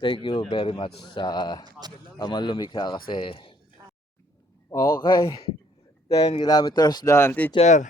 Thank you very much sa Amang Lumikha kasi. Okay. 10 kilometers done. Teacher,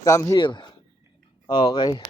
come here. Okay.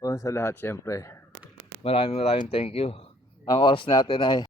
Kung sa lahat, syempre. Maraming thank you. Ang oras natin ay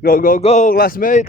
go, go, go, classmate!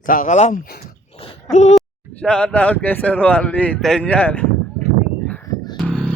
Saka lang. Shout out kay Sir Warley. 10 yan.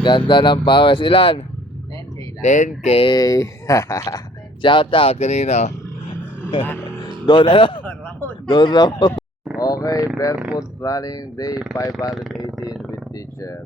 Ganda ng pawis. Ilan? 10K. Shout out kanino? Doon ano? Doon Ramon. Okay, barefoot running day 518 with teacher.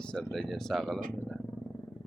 Sabay niya saka lang.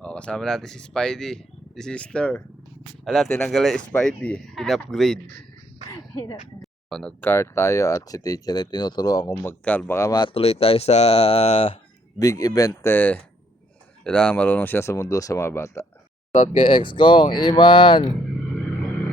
Kasama natin si Spidey, si sister. Tinanggal yung Spidey. In-upgrade. Nag-car tayo at si teacher ay tinuturuan kung mag-car. Baka matuloy tayo sa big event Kailangan marunong siya sumundo sa mga bata. Shout kay ex-kong, Iman.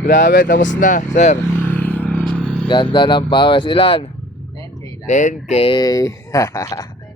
Grabe, tapos na, sir. Ganda ng pawis. Ilan? 10K.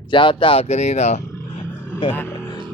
Shout out kanino?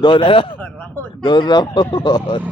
Doon ano? Doon Ramon.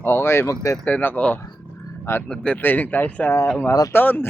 Okay, magte-train ako. At nagte-training tayo sa marathon.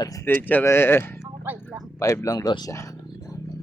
At si teacher 5 lang daw siya.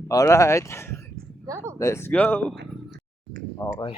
Alright. Let's go. Okay.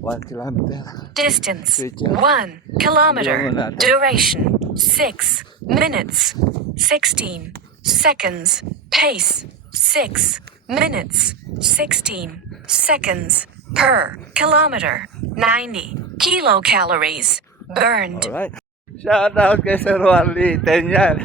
1 kilometer. Distance 1 kilometer. Duration 6 minutes 16 seconds. Pace 6 minutes 16 seconds per kilometer. 90 kilocalories burned. Alright. Shout out kay Sir Warley. 10 yan.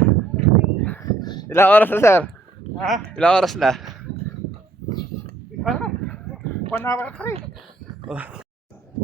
Ilang oras na, sir? Ha? Ilang oras na? 1 hour 3.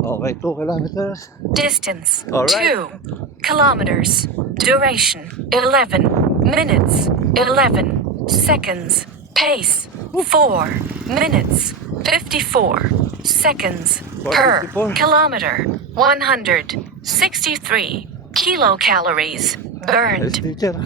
Okay, 2 kilometers. Distance Alright. 2 kilometers. Duration 11 minutes 11 seconds. Pace 4 minutes 54 seconds per 54. kilometer. 163 kilocalories Yes, burned. teacher.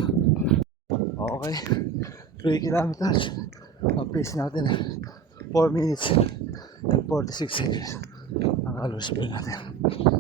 Okay. 3 kilometers. Ang pace natin 4 minutes and 46 seconds. Ang calories per natin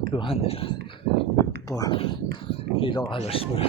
254 kilocalories per.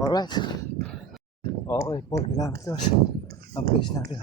Alright. Okay, 4 kilometers. Ang pace natin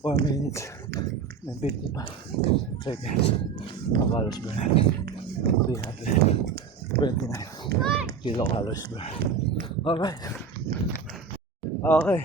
4 minutes and 55 seconds. Ang calories per natin 329 kilocalories per. Alright. Okay.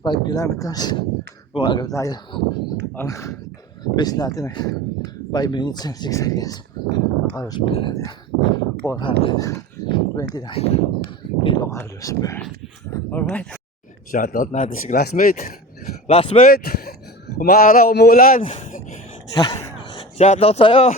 5 kilometers. Bumagal tayo. Ang pace natin ay 5 minutes and 6 seconds. Ang calories per natin 429 kilocalories per. Alright. Shoutout natin si classmate. Classmate! Umaaraw, umuulan. Shoutout sa'yo.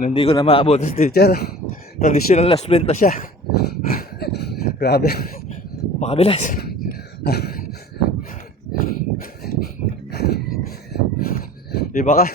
Hindi ko na maabot sa teacher. Traditional last sprint na siya. Grabe. Makabilis. Iba ka.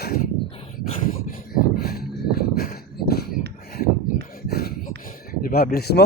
Diba, bilis mo?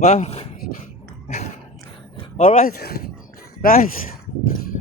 Ma'am. Alright. Nice.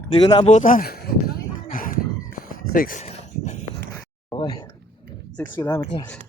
Hindi ko naabutan. 6. Okay. 6 kilometers.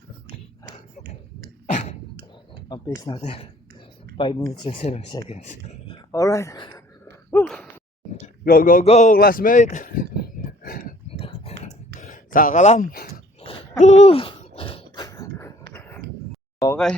Ang pace natin 5 minutes and 7 seconds. Alright. Woo. Go, go, go, classmate. Saka lang. Woo. Okay.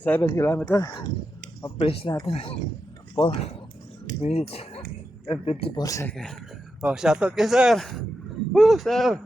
7 kilometers. Ang pace natin 4 minutes and 54 seconds. Shoutout kay sir. Woo, sir.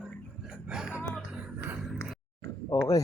Okay.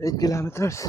8 kilometers.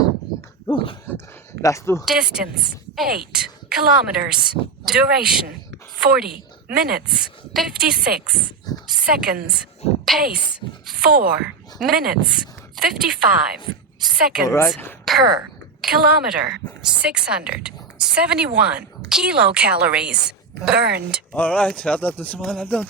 Last 2. Distance 8 kilometers. Duration 40 minutes 56 seconds. Pace 4 minutes 55 seconds Alright. per kilometer. 671 kilocalories burned. Alright, shoutout sa mga nandun.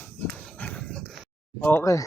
Okay.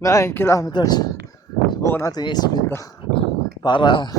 9 kilometers. Subukan natin yung speed to para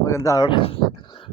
maganda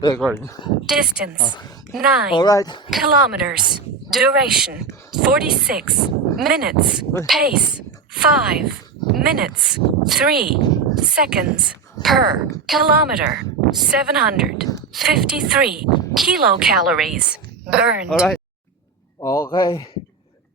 record. Distance 9 Alright. kilometers. Duration 46 minutes. Pace 5 minutes 3 seconds per kilometer. 753 kilocalories burned. Alright. Okay.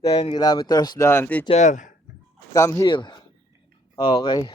10 kilometers done. Teacher, come here. Okay.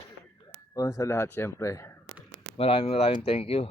Una sa lahat, syempre. Maraming thank you.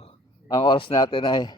Ang oras natin ay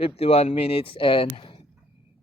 51 minutes and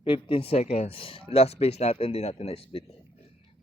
15 seconds. Last pace natin, di natin na-split.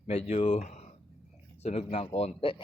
Medyo sunog ng konti.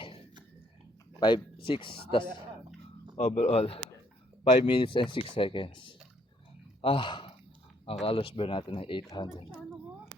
5, 6, tas overall 5 minutes and 6 seconds. Ang calories burn natin ay 800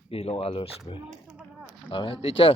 kilocalories burn. Alright, teacher.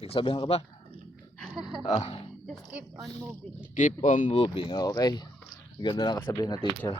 Nagsabihan ka ba? Just keep on moving. Keep on moving, okay? Ang ganda ng kasabihan ng teacher.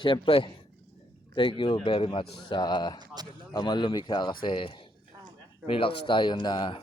Siyempre, thank you very much sa Amang Lumikha kasi may lakas tayo na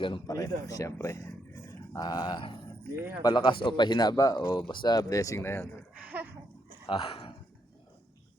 ganun pa rin, siyempre. Palakas o pahinaba o basta blessing na yan.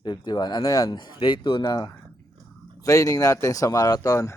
51. Ano yan? Day 2 na training natin sa marathon.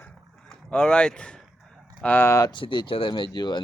Alright. At si teacher ay medyo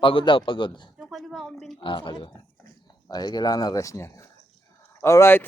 pagod daw, pagod. Yung kaliwa kong binti. Kaliwa. Ay, kailangan ng rest niyan. Alright.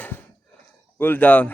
Cool down.